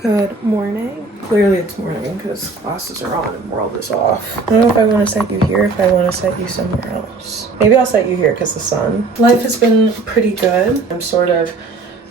Good morning. Clearly it's morning because glasses are on and world is off. I don't know if I want to set you here, if I want to set you somewhere else. Maybe I'll set you here because the sun. Life has been pretty good. I'm sort of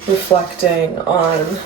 reflecting on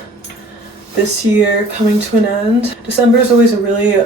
this year coming to an end. December is always a really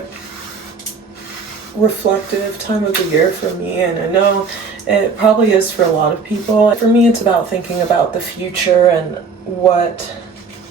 reflective time of the year for me, and I know it probably is for a lot of people. For me, it's about thinking about the future and what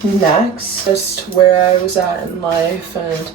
next, just where I was at in life and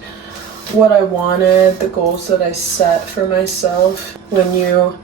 what I wanted, the goals that I set for myself. When you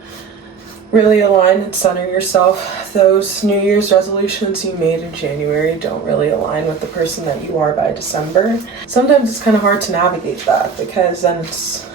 really align and center yourself, those New Year's resolutions you made in January don't really align with the person that you are by December. Sometimes it's kind of hard to navigate that because then it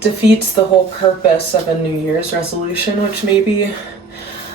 defeats the whole purpose of a New Year's resolution, which maybe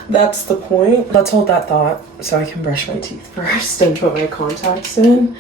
that's the point. Let's hold that thought so I can brush my teeth first and put my contacts in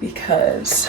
because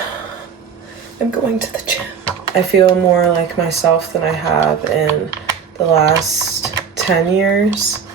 I'm going to the gym. I feel more like myself than I have in the last 10 years,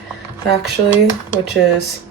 actually, which is,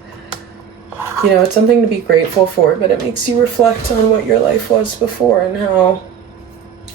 you know, it's something to be grateful for, but it makes you reflect on what your life was before and how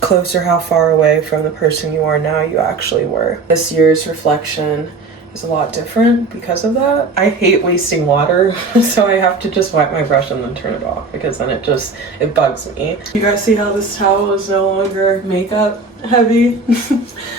close or how far away from the person you are now you actually were. This year's reflection is a lot different because of that. I hate wasting water, so I have to just wipe my brush and then turn it off because then it bugs me. You guys see how this towel is no longer makeup heavy?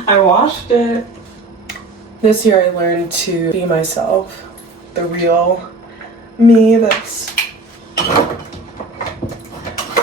I washed it. This year I learned to be myself, the real me that's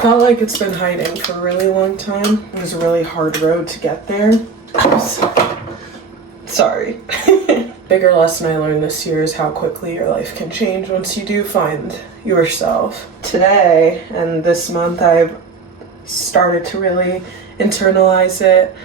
felt like it's been hiding for a really long time. It was a really hard road to get there. Sorry. Bigger lesson I learned this year is how quickly your life can change once you do find yourself. Today and this month I've started to really internalize it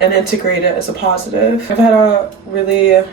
and integrate it as a positive. I've had a really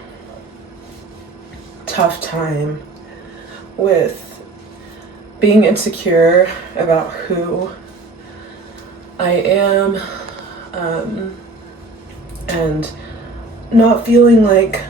tough time with being insecure about who I am, and not feeling like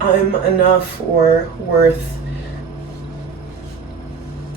I'm enough or worth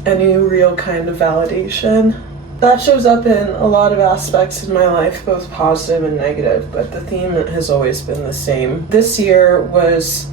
any real kind of validation. That shows up in a lot of aspects in my life, both positive and negative, but the theme has always been the same. This year was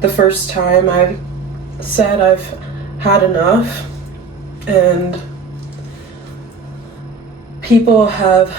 the first time I've said I've had enough, and people have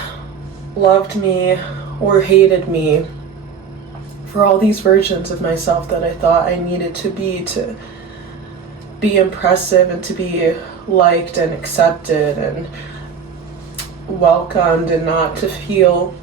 loved me or hated me for all these versions of myself that I thought I needed to be impressive and to be liked and accepted and welcomed, and not to feel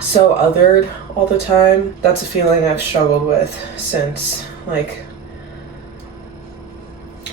so othered all the time. That's a feeling I've struggled with since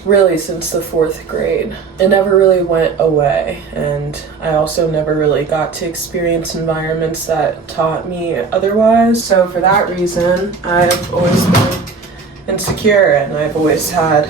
really since the 4th grade. It never really went away, and I also never really got to experience environments that taught me otherwise. So for that reason, I've always been insecure, and I've always had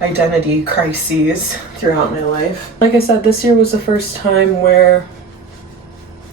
identity crises throughout my life. Like I said, this year was the first time where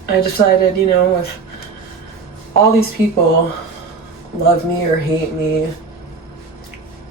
I decided, you know, if all these people love me or hate me,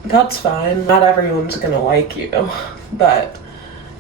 that's fine. Not everyone's gonna like you, but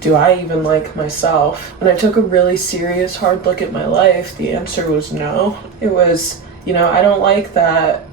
do I even like myself? When I took a really serious, hard look at my life, the answer was no. It was, you know, I don't like that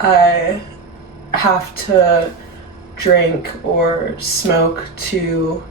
I have to drink or smoke to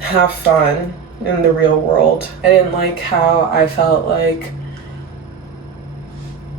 have fun in the real world. I didn't like how I felt like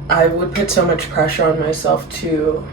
I would put so much pressure on myself to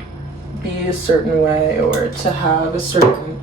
be a certain way or to have a certain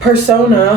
persona,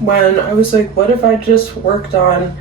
when I was like, what if I just worked on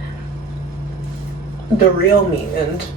the real me and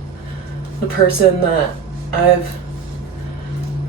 the person that I've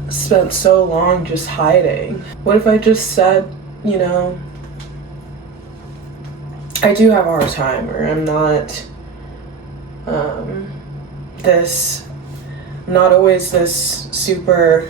spent so long just hiding? What if I just said, you know, I do have a hard time, or I'm not not always this super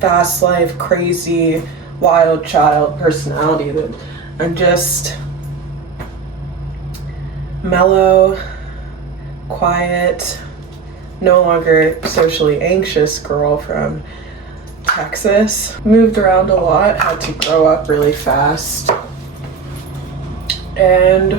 fast life, crazy, wild child personality, that I'm just mellow, quiet, no longer socially anxious girl from Texas. Moved around a lot, had to grow up really fast, and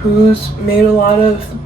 who's made a lot of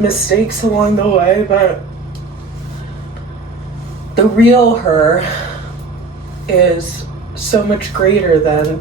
mistakes along the way, but the real her is so much greater than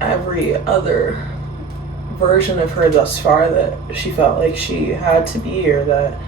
every other version of her thus far that she felt like she had to be, or that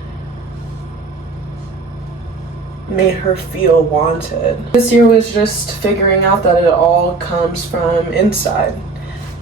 made her feel wanted. This year was just figuring out that it all comes from inside,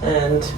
and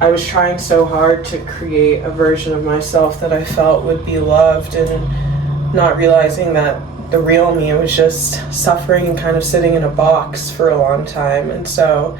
I was trying so hard to create a version of myself that I felt would be loved, and not realizing that the real me was just suffering and kind of sitting in a box for a long time. And so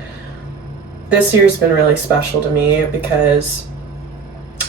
this year's been really special to me because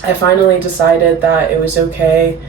I finally decided that it was okay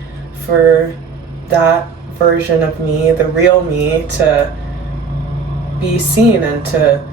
for that version of me, the real me, to be seen and to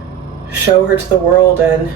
show her to the world and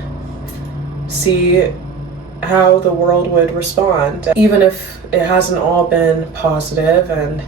see how the world would respond. Even if it hasn't all been positive, and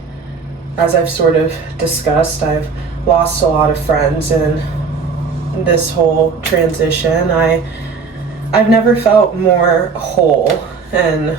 as I've sort of discussed, I've lost a lot of friends in this whole transition. I've never felt more whole, and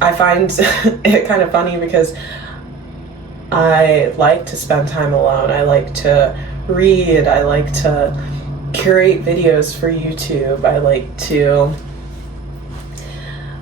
I find it kind of funny because I like to spend time alone. I like to read. I like to curate videos for YouTube. I like to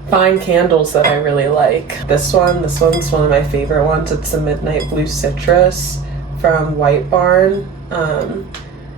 find candles that I really like. This one's one of my favorite ones. It's the Midnight Blue Citrus from White Barn.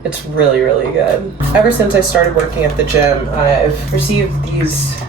It's really, really good. Ever since I started working at the gym, I've received these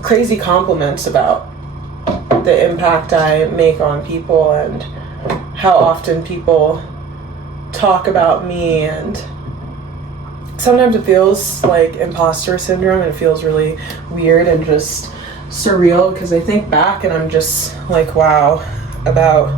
crazy compliments about the impact I make on people and how often people talk about me, and sometimes it feels like imposter syndrome, and it feels really weird and just surreal because I think back and I'm just like, wow, about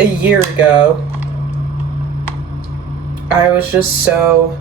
a year ago I was just so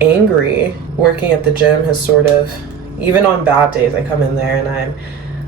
angry. Working at the gym has sort of, even on bad days, I come in there and I'm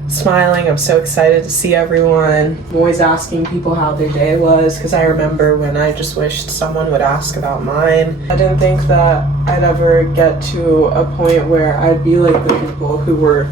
smiling. I'm so excited to see everyone. I'm always asking people how their day was because I remember when I just wished someone would ask about mine. I didn't think that I'd ever get to a point where I'd be like the people who were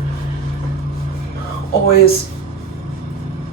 always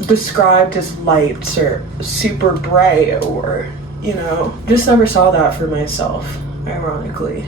described as lights or super bright, or, you know, just never saw that for myself, ironically.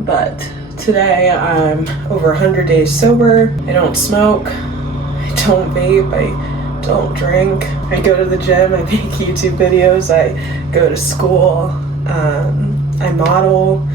But today I'm over 100 days sober. I don't smoke, I don't vape, I don't drink. I go to the gym, I make YouTube videos, I go to school, I model,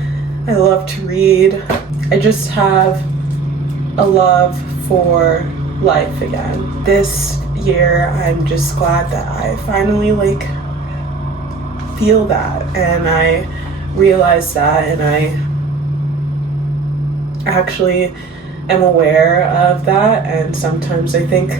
I love to read. I just have a love for life again. This year I'm just glad that I finally feel that, and I realize that, and I actually am aware of that. And sometimes I think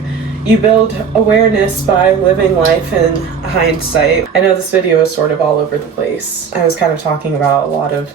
you build awareness by living life in hindsight. I know this video is sort of all over the place. I was kind of talking about a lot of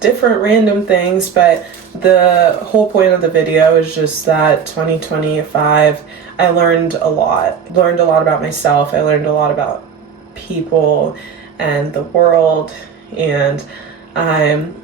different random things, but the whole point of the video is just that 2025 I learned a lot about myself. I learned a lot about people and the world, and I'm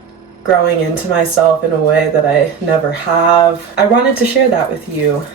growing into myself in a way that I never have. I wanted to share that with you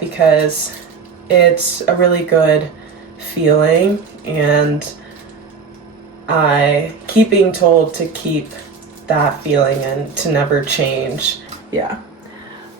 because it's a really good feeling, and I keep being told to keep that feeling and to never change. Yeah,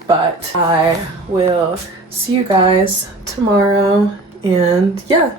but I will see you guys tomorrow, and yeah.